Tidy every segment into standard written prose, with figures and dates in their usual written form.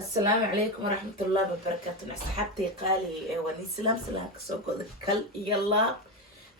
السلام عليكم ورحمة الله وبركاته. أصحابتي قالي واني سلام كسوكو كل يلا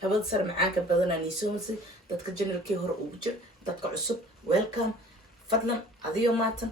هبد صار معاك بدنا نيسومسي دتك جنرالكي هور وجر دتك عصب ويلكم فضلا أذيو ماتن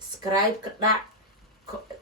سكرايب كدع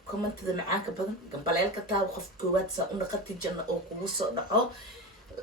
كومنت معاك بدن قبل كتاب وخف كوات سأقول قتي جنة أو كوسو دعو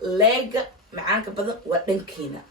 لاج معاك بدن ودنكينا.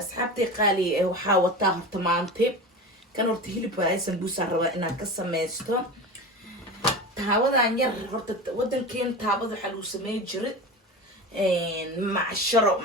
أصحابتي قالي وحاوطها هرت maantay kan horta hilib waa sambuusa rabaa inaan ka samaysto taawadan yar horta wadankeen taawada waxa lagu sameey jiray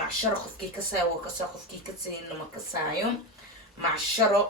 macsharo qofkii ka saayo ka soo qofkii ka saayno ma ka saayo macsharo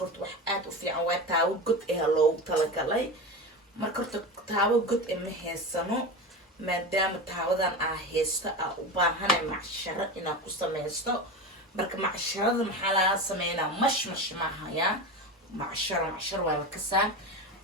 horta wax aad u fiican waa taawo god ee loogu talagalay marka horta taawo god ee ma heesano maadaama taawadan aa heesta aa u baahanay macsharo inaan ku samaysto marka macshirada maxaa laga sameynaa mash maaha ya macsharo waa la kasaa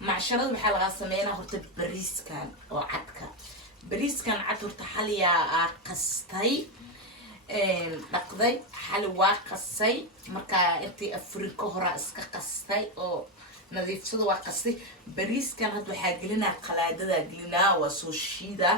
macshirada waxaa laga sameynaa horta bariiskan oo cadka bariiskan cad horta xaliyaa qastay dhaqday xali waa qasay marka intii afrin ka hora iska qastay oo nadiifsada waa qastay bariiskan hadda waxaa gelinaa qalaadada gelinaa waa soo shiida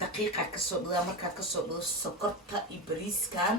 daqiiqa kasoo dhigaa markaa kasoo dhigo sokorta iyo bariiskan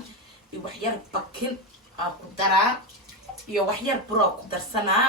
iyo wax yar bakin aa ku daraa iyo wax yar bur aa ku darsanaa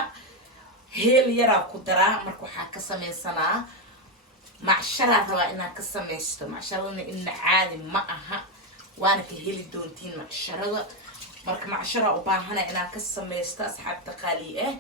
heel yar aa ku daraa marka waxaa ka samaysanaa macsharaa rabaa inaan ka samaysto macsharadana ina caadi ma aha waana ka heli doontiin macsharada marka macsharaa u baahana inaan ka samaysto asxaabta qaali ah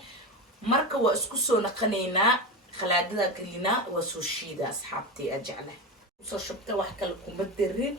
marka waa isku soo naqanaynaa khalaadada gelinaa waa soo shiida asxaabtii ajecla soo shubta wax kale kuma darin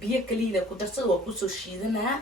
biyo kaliya ku darsada waa ku soo shiidanaa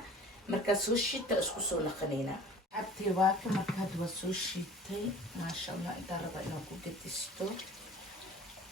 marka soo shiita isku soo naqanayna abti waa ka marka had waa soo shiitay ma sha Allah inta raba inaan ku gadisto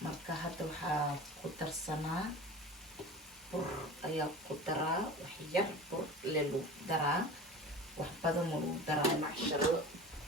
marka hadda waxaa ku darsanaa bur ayaa ku daraa wax yar bur leelu daraa wax badan lagu daraa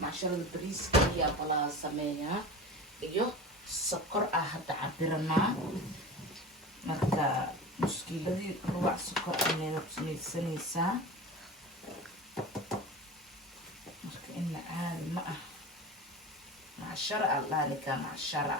macsharo bariiska ayaa bala sameeyaa iyo sokor ah hadda cabiranaa marka muskiiladii ruwac sokor ayaa ku samaysanaysaa marka ina caadi ma ah macshara allanika macshara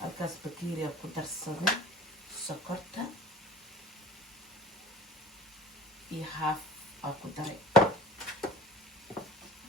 halkaas bakeeriya ku darsada sokorta iyo haaf aa ku daray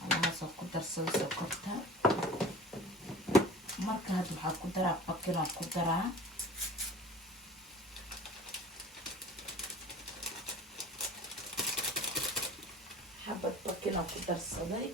halkaas ku darsada sokorta marka hadda waxaa ku daraa bakin aa ku daraa حبة باكينا ku darsaday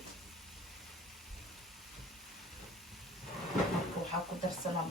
marka waxa ku darsanaa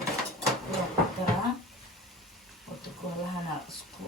waa ku daraa wato koolahana isku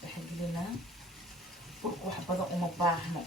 dhaxgelinaa burka wax badan uma baahno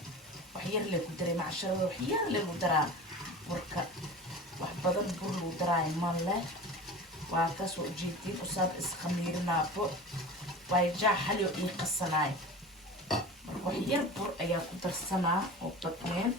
wax yar leh ku daray macsharo wax yar leh ku daraa burka wax badan bur lagu daraa ma leh waa ka soo jeedin usaad isqamiirnaabo way jaaxali iyo qasanaay wax yar bur ayaa ku darsanaa oo bakeen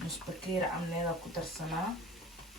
nus bakeer camneeda ku darsanaa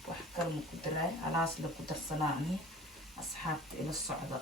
wax kale ma ku daray alaas la ku darsanaa ani asxaabta ila socda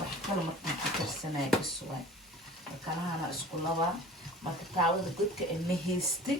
wax kale markaan ku darsanaa bis waay kalahana isku laba marka taawada godka ee ma haystay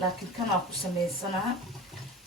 laakiin kana ku samaysanaa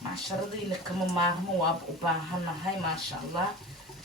macsharadeena kama maarmo waa u baahanahay maasha Allah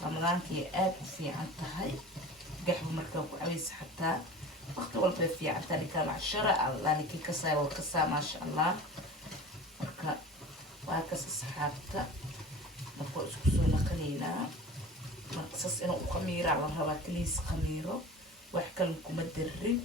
ramadaanki aad u fiican tahay gaxbu markaa ku cabaysa xataa waqti walba fiican tahay ka macshara Allah ninki ka saaro ka saa maasha Allah marka waa ka saxaabta marka isku soo naqanaynaa marka sas inuu u qamiira la rabaa kaliis qamiiro wax kale kuma darin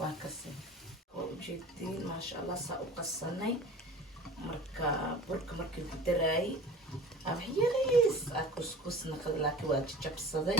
waa ka sii oo ujeedin maasha Allah saa u qasanay marka burka markii ku daray abhiyaris akuskus naqad laakiin waa jabsaday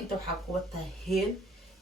inta waxaa ku wataa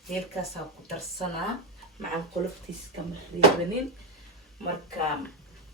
heelkaas ku darsanaa macaan qoloftiis kama reebanin marka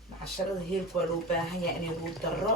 macasharada heelka waa loo baahan yahay in lagu daro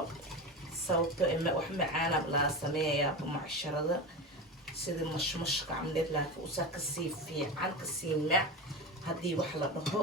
sababtoo wax macaan la sameeyaa macasharada sida mashmashka camleed laakiin usaa ka sii fiican ka sii mac haddii wax la dhaho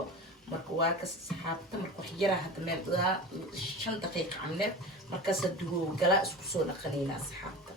marka waa ka saxaabta marka wax yara hadda meel 5 daqiiqo camleed markaas duwo gala isku soo naqanayna asxaabta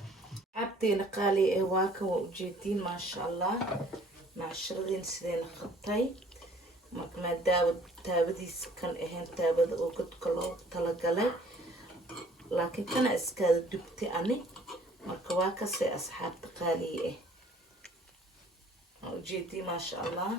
abteena qaali ee waa ka ujeedin ma sha Allah maasharadin sideen qabtay marka taabadiis kan ahayn taabada oo godka loo talagalay laakiin kana iska dubtay ani marka waa ka see asxaabta qaali ujeedin ma sha Allah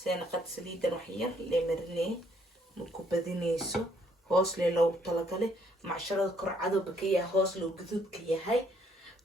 seen qad saliidan wax yar leemarnay marku badinayso hoos loo talagalay maasharada korcado bakiya hoos loo gudud ka yahay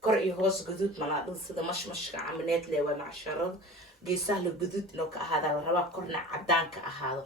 kor iyo hoos gudud malaad sida mashmashka camaneed leewa maasharada geesaha la gudud inoo ka ahaada la rabaa korna cadaan ka ahaado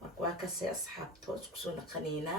marka waa ka see asxaabta isku soo naqanayna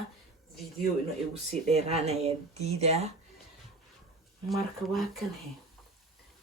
video inoo igu sii dheeraanaya diida marka waa kan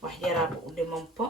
wax yaraaba u dhimanpo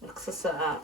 marka sasaa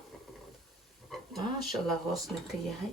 ما شاء الله hoosna ka yahay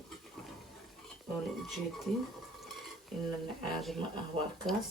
oo la ujeedin inna caadi ma ah warkaas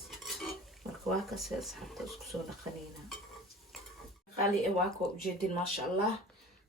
marka waa ka see asxaabta isku soo dhaqanayna qaali ee waa ka ujeedin ma sha Allah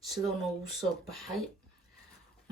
sidoo noogu soo baxay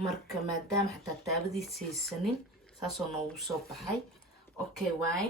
marka maadaama xataa taabadiisa haysanin saasoo noogu soo baxay okay waay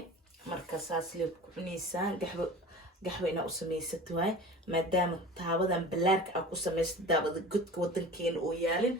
marka saas leeb ku cunaysaa gaxwa ina u samaysato waay maadaama taabadan balaarka ah ku samaysto daabada godka wadankeena oo yaalin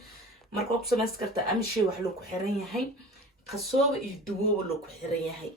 marka ku samaysan kartaa amshi wax loo ku xiran yahay qasooba iyo duwooba loo ku xiran yahay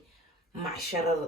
macsharada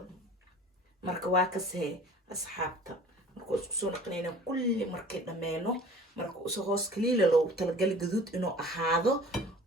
marka waa ka see asxaabta marka isku soo naqnayna kulli markay dhameeno marka usoo hoos kaliila loo talagalay gaduud inuu ahaado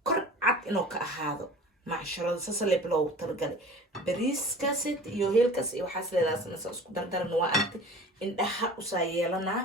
kor cad inuu ka ahaado macsharada sasalib loo talagalay bariiskaas iyo heelkaas iyo waxaas leedaasna isku dardaran waa aragtay indhaha u saa yeelanaa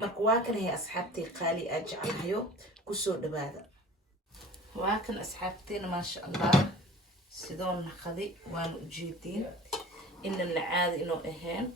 marka waa kan asxaabtii qaali aan jeclahayo ku soo dhawaada waa kan asxaabteena ma sha Allah sidoo naqadi waan u jeedin inna caadi inuu ahayn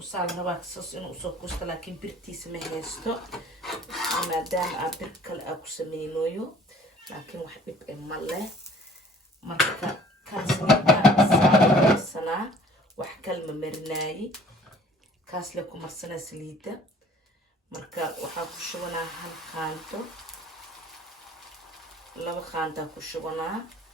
usaal rabaa kaas inuu soo kusto laakiin birtiisa ma haysto maadaama aan bir kale ku sameeynayo laakiin wax dhib ma leh marka kaasna wax kalma marnaayi kaas la ku marsana saliida marka waxa ku shubanaa hal qaanto laba qaanta ku shubanaa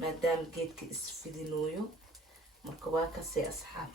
maadaama geedka isfidinooyo marka waa ka see asxaab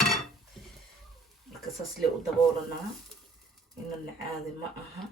marka saas le u daboolanaa inna caadi ma aha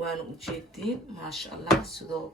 waan u jeedin ma sha Allah sidoo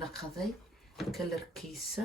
naqaday kalarkiisa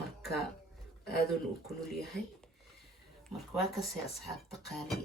marka aadun u kulul yahay marka waa ka see asxaabta qaali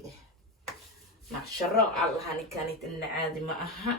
macsharo allahani kanit inna caadi ma aha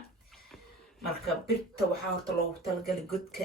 marka birta waxa horta loogu talagalay godka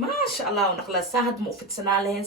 ma sha Allah naqla saahad mu fidsanaa lahayn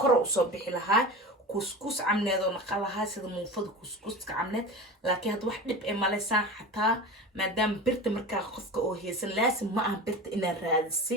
kor u soo bixi lahaa kuskus camneedo naqalaha sida muufad kuskuska camneed laakiin had wax dhib ma leh xataa maadaama birta marka qofka oo heesan laasim ma aha birta ina raadisi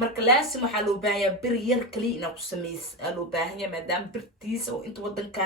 marka laasim waxa loo baahanyaa bir yar kali ina ku sameeyay loo baahanyaa maadaama birtiisa oo inta wadanka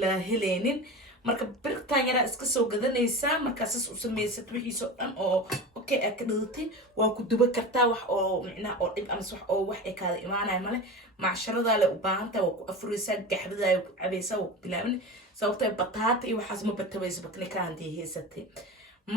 la heleenin marka birtan yara iska soo gadanaysa marka saas u sameeyay wixiisa dhan oo okay ka dhigtay waa ku duba kartaa wax oo macna oo dhib ama wax oo wax ay ka imaanay male macsharada la u baahanta waa ku afuraysa gaxbada ay ku cabaysa oo bilaabin sababtoo bataata iyo waxaas ma batabayso bakni ka handii heesatay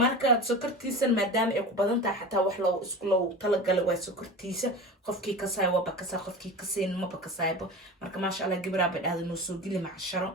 marka sokortiisa maadaama ay ku badan tahay xataa wax loo isku loo talagalay waa sokortiisa qofkii ka saay waa bakasa qofkii ka seen ma bakasayba marka ma sha Allah gibra badhaad noo soo gili macsharo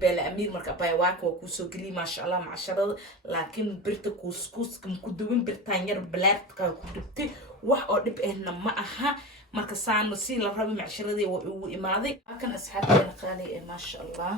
bela amir marka bay waak waa ku soo gili ma sha Allah macsharo laakiin birta kuskus ku duwin birtan yar blaadka ku dubtay wax oo dhib ahna ma aha marka saan si la rabo macsharadii waa ugu imaaday kan asxaabteena qaali ma sha Allah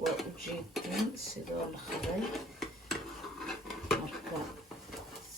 waa u jeedin sidoo naqday marka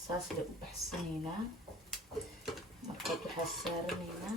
saas la u baxsanayna marka waxa saaranayna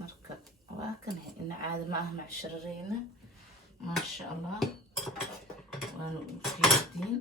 marka waa kan in caadi ma ah macsharadeyna ma sha Allah waana u jeedin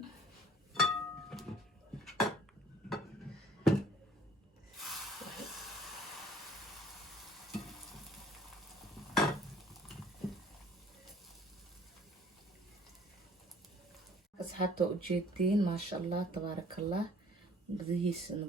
asxaabta u jeedin ma sha Allah tabarakallah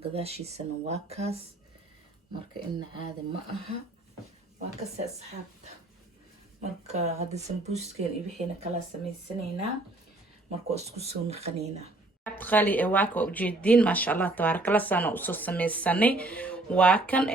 gadaashiisana waa kaas marka in caadi ma aha waa ka see asxaabta marka hadda sambuuskeen iyo wixina kala sameysanaynaa marka isku soo naqanayna asxaabta qaali ee waa ka ujeediin maasha allah tabaarakalla saana usoo samaysanay waa kan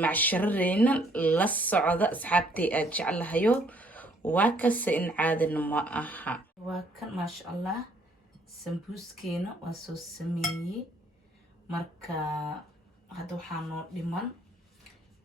macsharadeyna la socda asxaabtay aad jeclahayo waa kase in caadina ma aha waa kan maasha allah sambuuskeena waa soo sameeyey marka hadda waxaa noo dhiman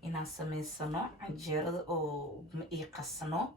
inaan samaysano canjeerada oo ma ii qasno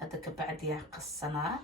hadda ka bacdiyaa qasanaa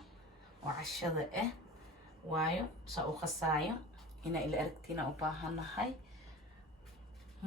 oo cashada ah waayo saa u qasaayo inaa ila aragtiina u baahanahay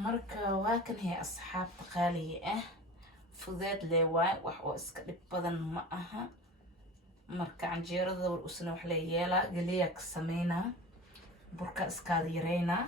marka waa kan hee asxaabta qaaliga ah fudeed lee waay wax oo iska dhib badan ma aha marka canjeerada war usna wax lee yeelaa galiyaa ka sameynaa burka iskaada yareynaa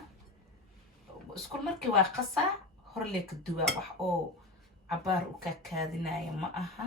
iskul markii waa qasaa hor lee ka dubaa wax oo cabaar u kaakaadinaya ma aha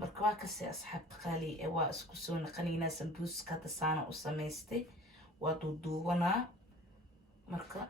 marka waa kasii asxaabta qaaliga waa isku soo naqanaynaa sambuuska hadda saana u samaystay waa duuduubanaa marka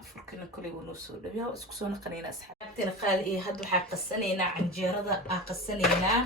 afurkina koley waa noo soo dhawiyaa waa isku soo naqanaynaa asxaabtina qaaliga hadda waxaa qasanaynaa canjeerada qasanaynaa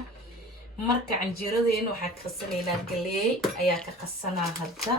marka canjeeradeena waxaa qasanaynaa galeey ayaa ka qasanaa hadda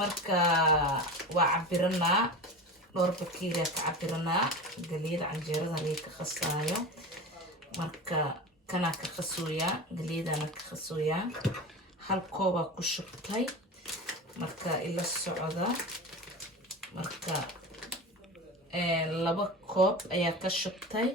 marka waa cabiranaa dhowr bakiiriyaa ka cabiranaa galeeyda canjeerada laga ka qasaayo marka kanaa ka qasooyaa galeedana ka qasooyaa hal koobaa ku shubtay marka ila socda marka 2 koob ayaa ka shubtay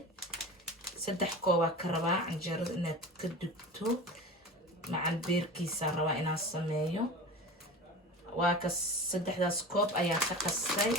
3 koobaa ka rabaa canjeerada inaad ka dubto macan beerkiisa rabaa inaan sameeyo waa ka 3daas koob ayaa ka qastay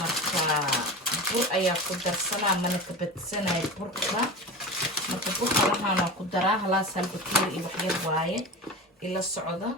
marka bur ayaa ku darsanaa mana ka badsanay burka marka burka waxaana ku daraa halaas hal bakeeri iyo wax yar waaye ila socda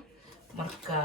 marka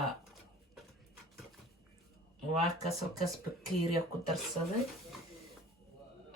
waa kaas bakeeriya ku darsaday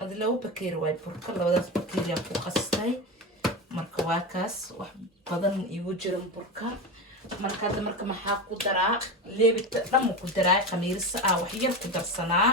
ad 2 bakeeri waay burka 2daas bakeeriya ku qastay marka waa kaas wax badan igu jiran burka marka hadda marka maxaa ku daraa leebita dhan ku daraa khamiirsa wax yar ku darsanaa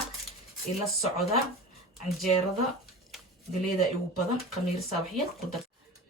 ila socda canjeerada galeeda igu badan khamiirsa wax yar ku dar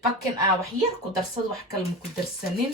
bakin wax yar ku darsad wax kale ma ku darsanin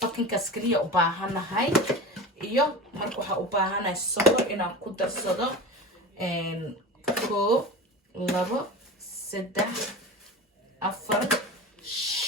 bakinkaas kaliya u baahanahay iyo marka waxa u baahanahay sonkor inaan ku darsado 1 2 3 4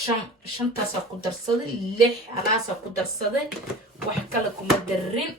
5 ku darsaday 6 halaasa ku darsaday wax kale kuma darin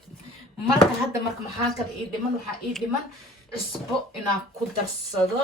marka hadda marka maxaa kale ii dhiman waxa ii dhiman cusbo inaan ku darsado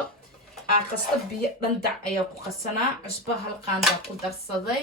kasta biyo dhandac ayaa ku qasanaa cusbo hal qaanda ku darsaday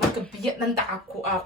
marka biyo dhandac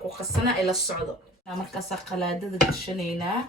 ku qasanaa ila socdo markaas qalaadada gashanaynaa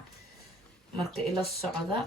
marka ila socda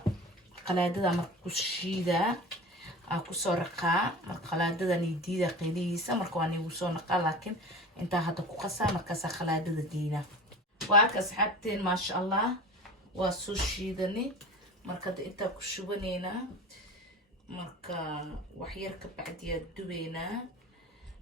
qalaadada marka ku shiidaa ku soo raqaa marka qalaadada nidiida qiilihiisa marka waan igu soo naqaa laakiin inta hadda ku qasaa markaas qalaadada diina waa ka asxaabteen ma sha Allah waa soo shiidani marka inta ku shubaneena marka wax yar ka bacdiya dubeena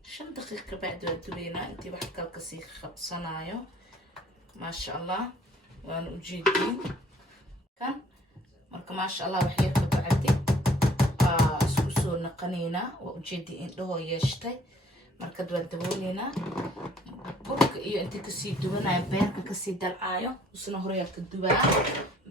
5 daqiiqo ka bacdiya dubeena intii wax kale ka sii qabsanayo ma sha Allah waan u jeedin kan marka ma sha Allah wax yar ka bacdi isku soo naqaneena waa u jeedin indhaho yeeshtay marka dad daboolina burka iyo intii ka sii dubanaya beerka ka sii dalcaayo usna hore ka dubaa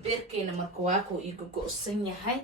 beerkeena marka waa ko iga go'san yahay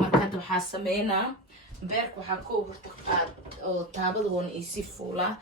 marka hadda waxaa sameynaa beerka waxaa koo horta qaad oo taabada woon isi fuulaa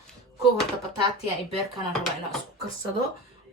koo horta bataatiya iyo beerkana rabaa inaan isku karsado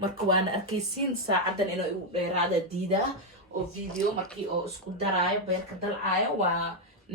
marka waana arkaysiin saacadan inay ugu dheeraada diidaa oo video markii oo isku daraayo beerka dalcaayo waa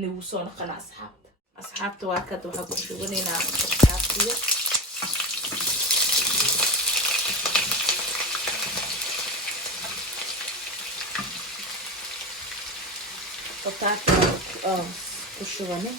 nagu soo naqana asxaabta waa kad waxaa ku shubaneynaa bataatiya bataatiya ku shubane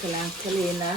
kalaan kaleena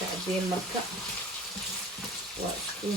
بعدين مركا واسكو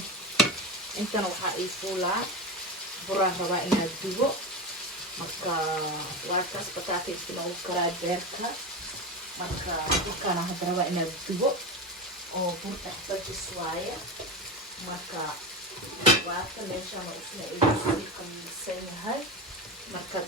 انت نوحا ايفولا برا ربا انا دوبو مركا واركاس بطاطي كنا وكرا بيركا مركا وكانا هاد ربا انا دوبو او برتا حتاجي سوايا مركا واركا ليشا ما اسنا ايجوسي كمسين هاي مركا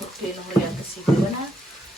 بركينا هريا كسي دونا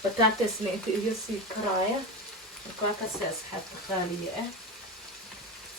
بطاطي اسنا انت ايجوسي كرايا وكاكا سي أصحاب خالية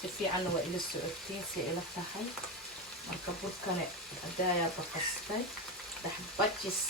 سفي عنه وإلى السعودين سئلة تحي مركبوت كان أدايا بقصتي دحبجس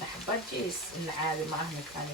دحبجس العادي معه كان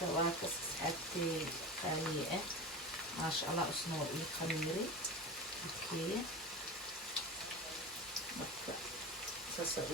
كواكس حتى خالية ما شاء الله أصنور إيه خميري أوكي سأسأل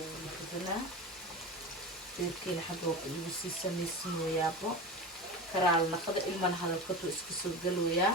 كذا بيركين حبوب يوسي سميسين ويابو كرال نقد إلمن هذا الكتو إسكسو قلويا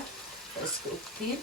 إسكو أكتين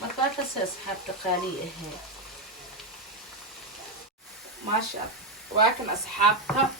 مركاتا سأسحاب تقالي إهي ما شاء الله واكن أصحابها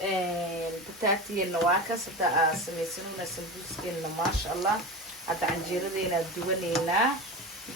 البتاتي النواكس بتاع سميسنونا سمبوسكين ما شاء الله هذا عنجيرة دينا دوانينا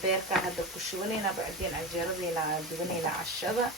بيركا هذا كشوانينا بعدين عنجيرة دينا دوانينا عشرة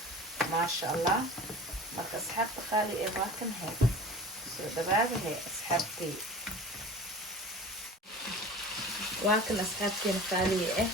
ما شاء الله مركا أصحاب تقالي إيه واكن هي دبابة هي أصحابتي واكن أصحابتي نقالي إيه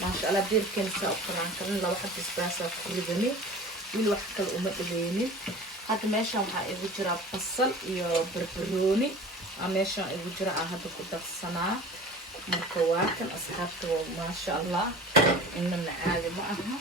ما شاء الله بيركن سأقران كلن لو حد إسباسا كردني ويل وحكا الأمة بيني هذا ماشا waxaa igu jira basal iyo barbarooni meesha igu jira hada ku darsanaa marka waa kan asxaabta ma sha Allah inna caadi ma aha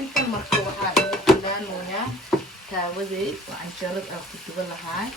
inta marka waxa igu filaanaya taawaday waan jarad ku duba lahaay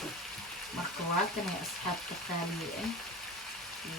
marka waa kan asxaabta qaali ah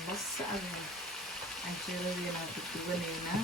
bas aan jaradina ku dubanayna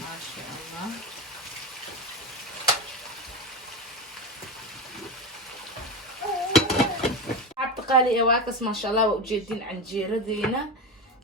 ma sha Allah قالي واكس ما شاء الله وجدين عنجيرة دينا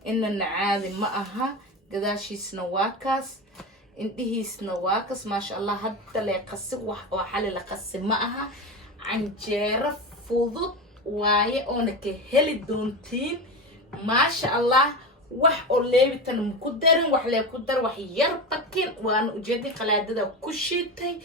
إن النعاذي معها قداشي سنواكس إنتهي سنواكس ما شاء الله حتى لا يقسم وحالي لقسم معها عنجيرة فضط واي أونك هلي دونتين ما شاء الله وح أولي مقدرين وح لا يقدر وح يربكين وأنا أجدي قلادة وكشيتي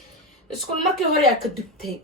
اسكول مركي هوريا كدبتي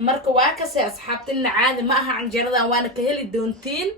marka waa ka say asxaabtina caadi ma aha canjeerada waana ka heli doontiin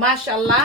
ma sha Allah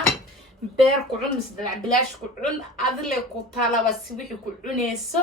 beer ku cun misdalac bilaash ku cun adile ku talaba si wixii ku cuneyso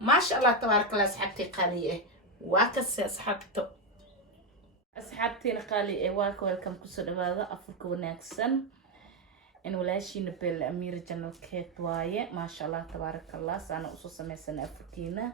ma sha Allah tabarakallah asxaabti qaaliye waa ka say asxaabtina qaaliye waa ka welcome ku soo dhawaada afurka wanaagsan in walaashiina beel Amir Channel Cake waaye ma sha Allah tabarakallah saana u soo sameeysan afurkiina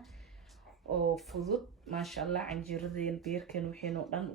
oo fudud ما شاء الله عن جردين بيركن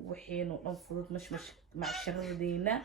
وحين فضود مش مع شردينا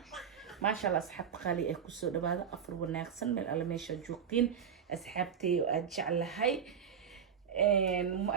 ما شاء الله أصحاب خالي أكسو دبادة أفر وناقصن من الألميشة جوقتين أصحابتي وأجعل هاي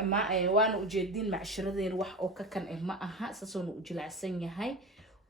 ما وانا وجدين مع شردين وح أو ككن معها أساسون وجل عسنية هاي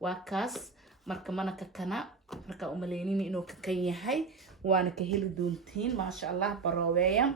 وكاس مركا مانا ككنا مركا أملينيني إنو ككية هاي وانا كهيل دونتين ما شاء الله براوية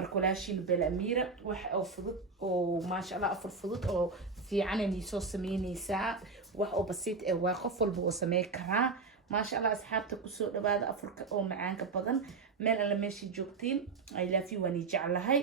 markulaashin beel Amira wax oo fudud oo ma sha Allah afur fudud oo fiican inay soo sameynaysaa wax oo basiit ee waa qof walba oo sameey kara ma sha Allah asxaabta ku soo dhawaada afurka oo macaanka badan meel alla meeshii joogtiin ay laafi wani jeclahay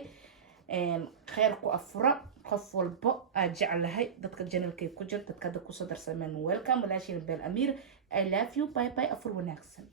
khayr ku afura qof walba aad jeclahay dadka channelkay ku jir dadka ku soo darsameen welcome walaashin beel Amira I love you bye bye afur wanaagsan